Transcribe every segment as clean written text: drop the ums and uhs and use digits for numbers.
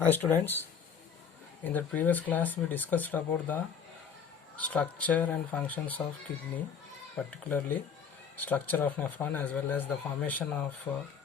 Hi students, in the previous class we discussed about the structure and functions of kidney, particularly structure of nephron as well as the formation of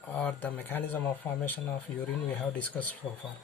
or the mechanism of formation of urine we have discussed so far.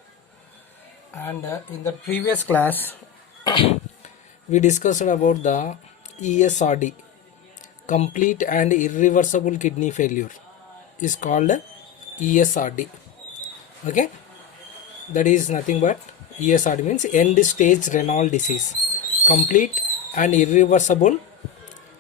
And in the previous class we discussed about the ESRD, complete and irreversible kidney failure is called ESRD. Okay, that is nothing but ESRD means end stage renal disease. Complete and irreversible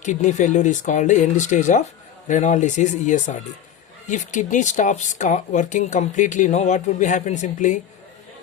kidney failure is called end stage of renal disease, ESRD. If kidney stops working completely, what would be happen? Simply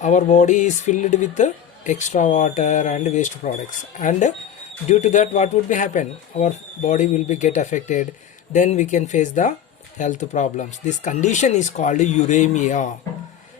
our body is filled with extra water and waste products, and due to that what would be happen? Our body will be get affected, then we can face the health problems. This condition is called uremia.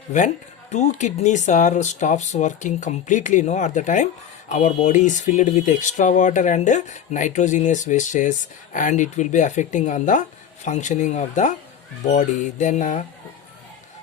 When two kidneys are stops working completely, at the time our body is filled with extra water and nitrogenous wastes, and it will be affecting on the functioning of the body. Then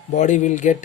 body will get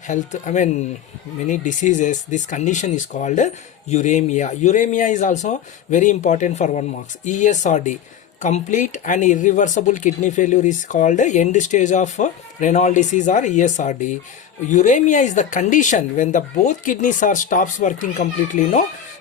health, many diseases. This condition is called uremia. Uremia is also very important for 1 marks. ESRD, complete and irreversible kidney failure, is called end stage of renal disease or ESRD. Uremia is the condition when the both kidneys are stops working completely,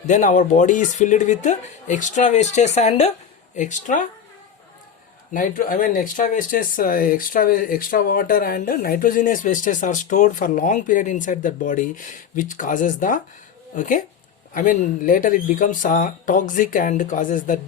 then our body is filled with extra wastes and extra extra wastes, extra water and nitrogenous wastes are stored for long period inside the body, which causes the later it becomes toxic and causes the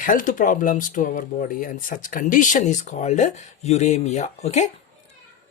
health problems to our body, and such condition is called uremia. Okay,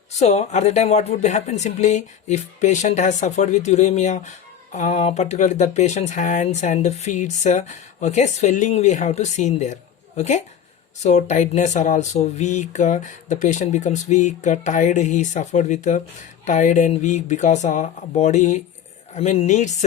so at the time what would be happen? Simply if patient has suffered with uremia, particularly the patient's hands and feet, swelling we have to seen there. Okay, so tiredness are also weak, the patient becomes weak, tired, he suffered with tired and weak because body needs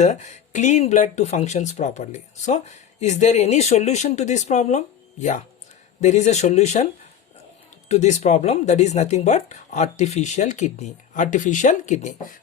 clean blood to functions properly. So is there any solution to this problem? Yeah, there is a solution to this problem. That is nothing but artificial kidney.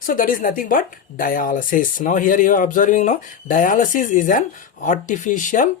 So that is nothing but dialysis. Now here you are observing, dialysis is an artificial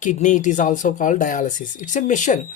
kidney. It is also called dialysis. It's a mission.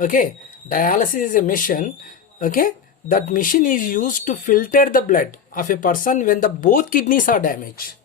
Okay, dialysis is a mission. Okay, that mission is used to filter the blood of a person when the both kidneys are damaged.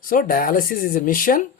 So dialysis is a mission.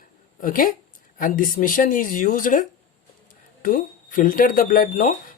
Okay, and this mission is used to filter the blood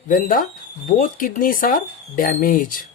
when the both kidneys are damaged.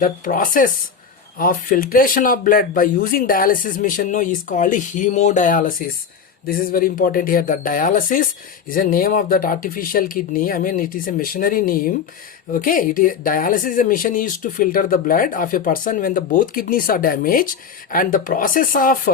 That process of filtration of blood by using dialysis mission is called hemodialysis. This is very important here. That dialysis is a name of that artificial kidney. It is a missionary name. Okay, dialysis is a mission used to filter the blood of a person when the both kidneys are damaged, and the process of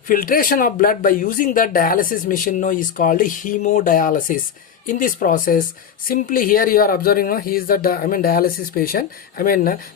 filtration of blood by using the dialysis machine is called hemodialysis. In this process, simply here you are observing, he is the dialysis patient.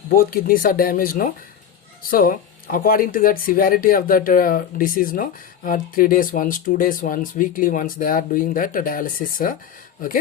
Both kidneys are damaged. So according to that severity of that disease, 3 days once, 2 days once, weekly once, they are doing that dialysis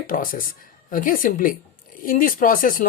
process. Okay, simply in this process,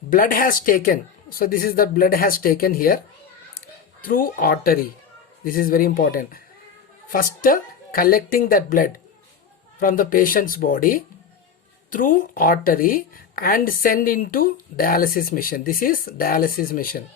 blood has taken. So this is the blood has taken here through artery. This is very important. First, collecting that blood from the patient's body through artery and send into dialysis machine. This is dialysis machine.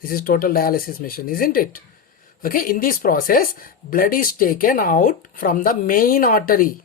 This is total dialysis machine, isn't it? Okay, in this process, blood is taken out from the main artery.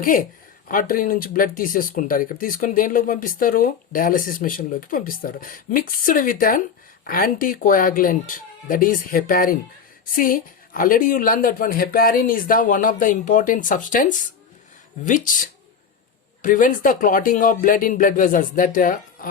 Okay, artery నుంచి blood తీసేసుకుంటారు. ఇక్కడ తీసుకొని దేనిలోకి పంపిస్తారు? Dialysis machine లోకి పంపిస్తారు. Mixed with an anticoagulant, that is heparin. See, already you learned that heparin is the one of the important substance which prevents the clotting of blood in blood vessels. That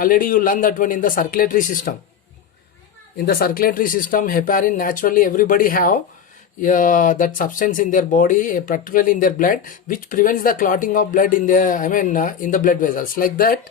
already you learned that in the circulatory system. In the circulatory system, heparin, naturally everybody have that substance in their body, particularly in their blood, which prevents the clotting of blood in the in the blood vessels. Like that,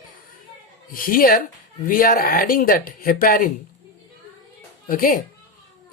here we are adding that heparin, okay,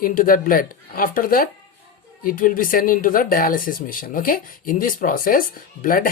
into that blood. After that, it will be sent into the dialysis machine. Okay, in this process, blood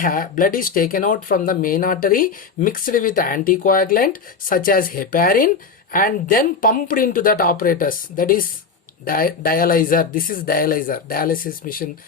is taken out from the main artery, mixed with anticoagulant such as heparin, and then pumped into that apparatus, that is dialyzer. This is dialysis machine.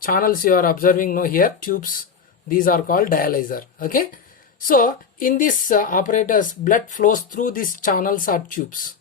Channels you are observing, no, here tubes, these are called dialyzer. Okay, so in this apparatus, blood flows through these channels or tubes.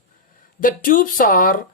The tubes are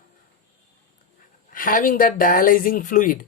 having that dialyzing fluid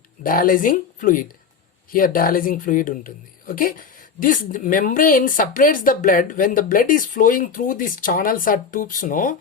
here, dialyzing fluid untundi. Okay, this membrane separates the blood. When the blood is flowing through these channels or tubes, no,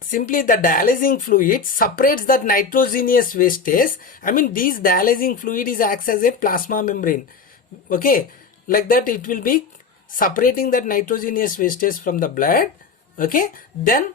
simply the dialyzing fluid separates that nitrogenous wastage. This dialyzing fluid is acts as a plasma membrane. Okay, like that it will be separating that nitrogenous wastage from the blood. Okay, then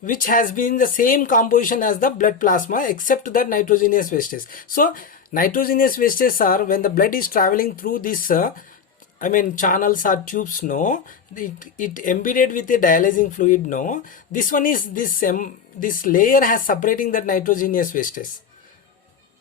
which has been the same composition as the blood plasma except that nitrogenous wastage. So nitrogenous wastage are when the blood is traveling through this channels or tubes, no, it embedded with a dialyzing fluid, no, this one is this layer has separating that nitrogenous wastage.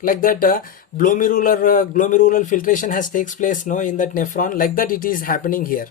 Like that glomerular filtration has takes place, no, in that nephron, like that it is happening here.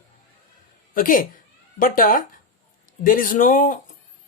Okay, but there is no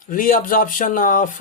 reabsorption of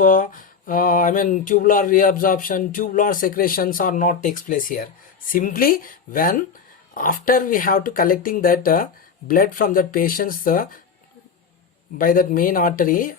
tubular reabsorption, tubular secretions are not takes place here. Simply when after we have to collecting that blood from that patients by that main artery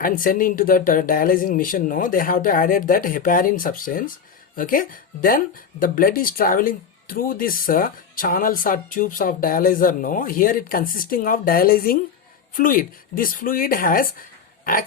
and send into that dialyzing machine, no, they have to added that heparin substance. Okay, then the blood is traveling through this channels or tubes of dialyzer, no, here it consisting of dialyzing fluid. This fluid acts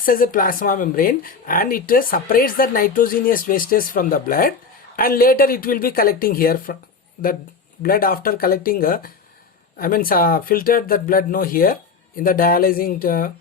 as a plasma membrane and it separates the nitrogenous wastage from the blood, and later it will be collecting here from the blood. After collecting filtered that blood, no, here in the dialyzer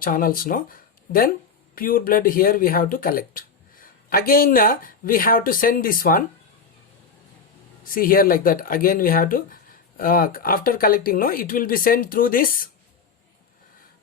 channels, no, then pure blood here we have to collect. Again we have to send this one, see here, like that. Again we have to after collecting, no, it will be sent through this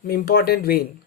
important vein.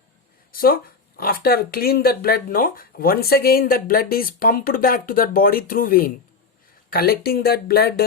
So after clean that blood, no, once again that blood is pumped back to that body through vein, collecting that blood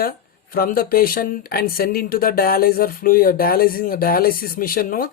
from the patient and sending to the dialyzer fluid, dialysis machine, no,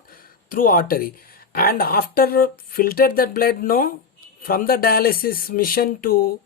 through artery, and after filter that blood, no, from the dialysis machine to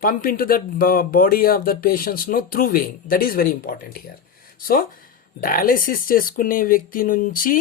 pump into that body of the patients, no, through vein. That is very important here. So dialysis చేసుకునే వ్యక్తి నుంచి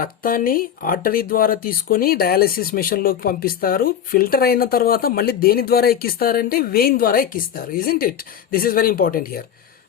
రక్తాన్ని artery ద్వారా తీసుకొని dialysis machine లోకి పంపిస్తారు. Filter అయిన తర్వాత మళ్ళీ దేని ద్వారా ఎక్కిస్తారంటే వెయిన్ ద్వారా ఎక్కిస్తారు. isn't it? This is very important here.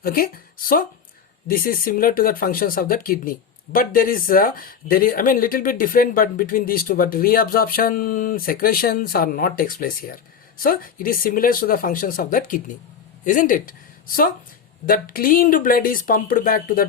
Okay, so this is similar to that functions of that kidney, but there is little bit different but between these two, but reabsorption, secretions are not takes place here. So it is similar to the functions of that kidney, isn't it? So that cleaned blood is pumped back to the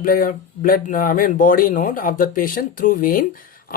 body node of the patient through vein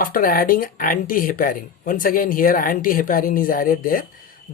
after adding anti-heparin. Once again here anti-heparin is added there,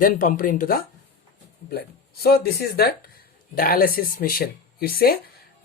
then pumped into the blood. So this is that dialysis machine. It's a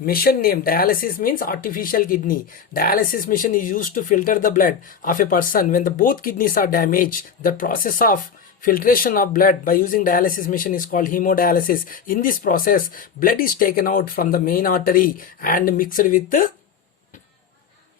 mission name. Dialysis means artificial kidney. Dialysis machine is used to filter the blood of a person when the both kidneys are damaged. The process of filtration of blood by using dialysis machine is called hemodialysis. In this process, blood is taken out from the main artery and mixed with the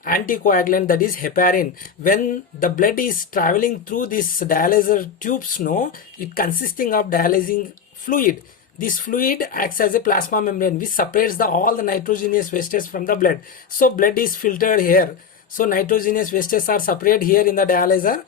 anticoagulant, that is heparin. When the blood is traveling through this dialyzer tubes, no, it consisting of dialyzing fluid. This fluid acts as a plasma membrane which separates all the nitrogenous wastage from the blood. So blood is filtered here. So nitrogenous wastage are separated here in the dialyzer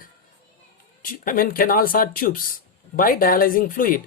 canals or tubes by dialyzing fluid.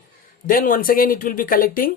Then once again it will be collecting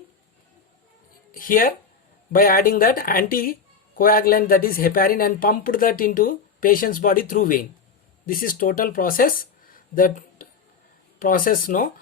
here by adding that anticoagulant, that is heparin, and pumped that into patient's body through vein. This is total process. That process, no,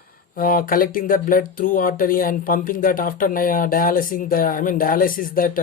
collecting that blood through artery and pumping that after dialysis that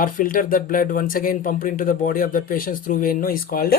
or filter that blood once again pumped into the body of the patients through vein, no, is called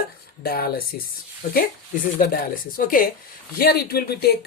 dialysis. Okay, this is the dialysis. Okay, here it will be take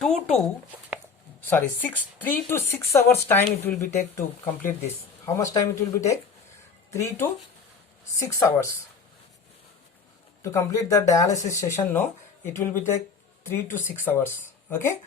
3 to 6 hours time it will be take to complete this. How much time it will be take? 3 to 6 hours. to complete the dialysis session, no, it will be take 3 to 6 hours. Okay,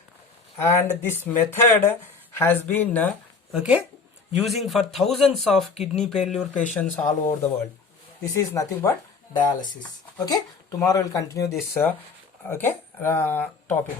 and this method has been okay, using for thousands of kidney failure patients all over the world. This is nothing but dialysis. Okay, tomorrow we'll continue this topic,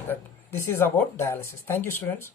that this is about dialysis. Thank you, students.